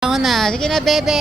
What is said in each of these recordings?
Ako na. Sige na, bebe.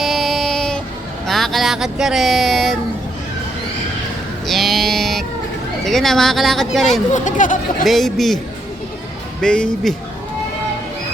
Makakalakad ka rin. Yek. Sige na, makakalakad ka rin. Baby. Baby.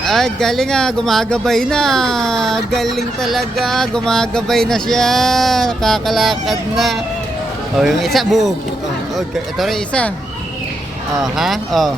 Ay, galing ah. Gumagabay na. Galing talaga. Gumagabay na siya. Nakakalakad na. Oh, yung isa, bug. Oh, ito rin isa. Oh, ha? Oh.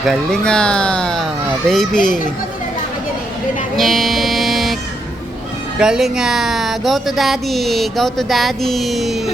Galing ah. Baby. Nyek. Galing ah. Go to daddy. Go to daddy.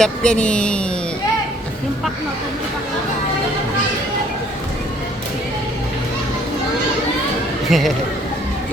Tap yan eh. Yung pack na ito.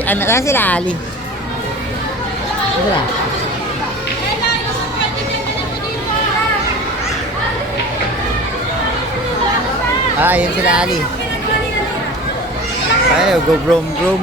Ano na sila, Ali? Sila? Ah, yun sila, Ali. Ay, go brom brom.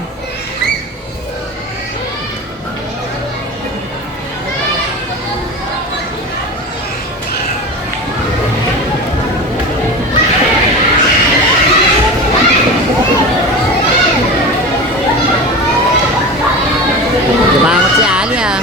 Dumangot si Ali ah.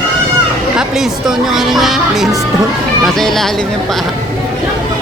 Ah, Flintstone yung ano niya. Flintstone. Nasa ilalim yung paa.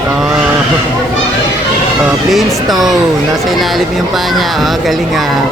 Oh. Oh, Flintstone. Nasa ilalim yung paa niya. Oh, galing ah.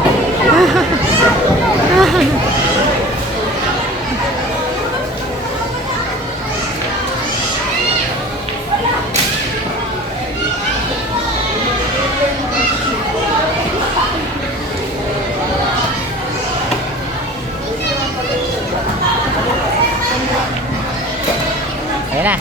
Ayan na.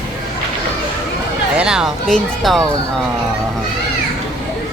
Ayan na oh. Flintstone. Oh.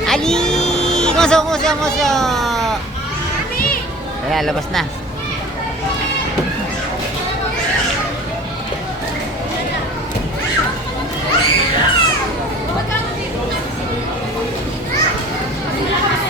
Ali! Nguso, nguso, nguso! Ayan, labas na.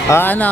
Oh, ano?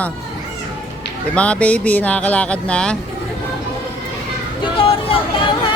Yung mga baby, nakakalakad na. Tutorial daw ha!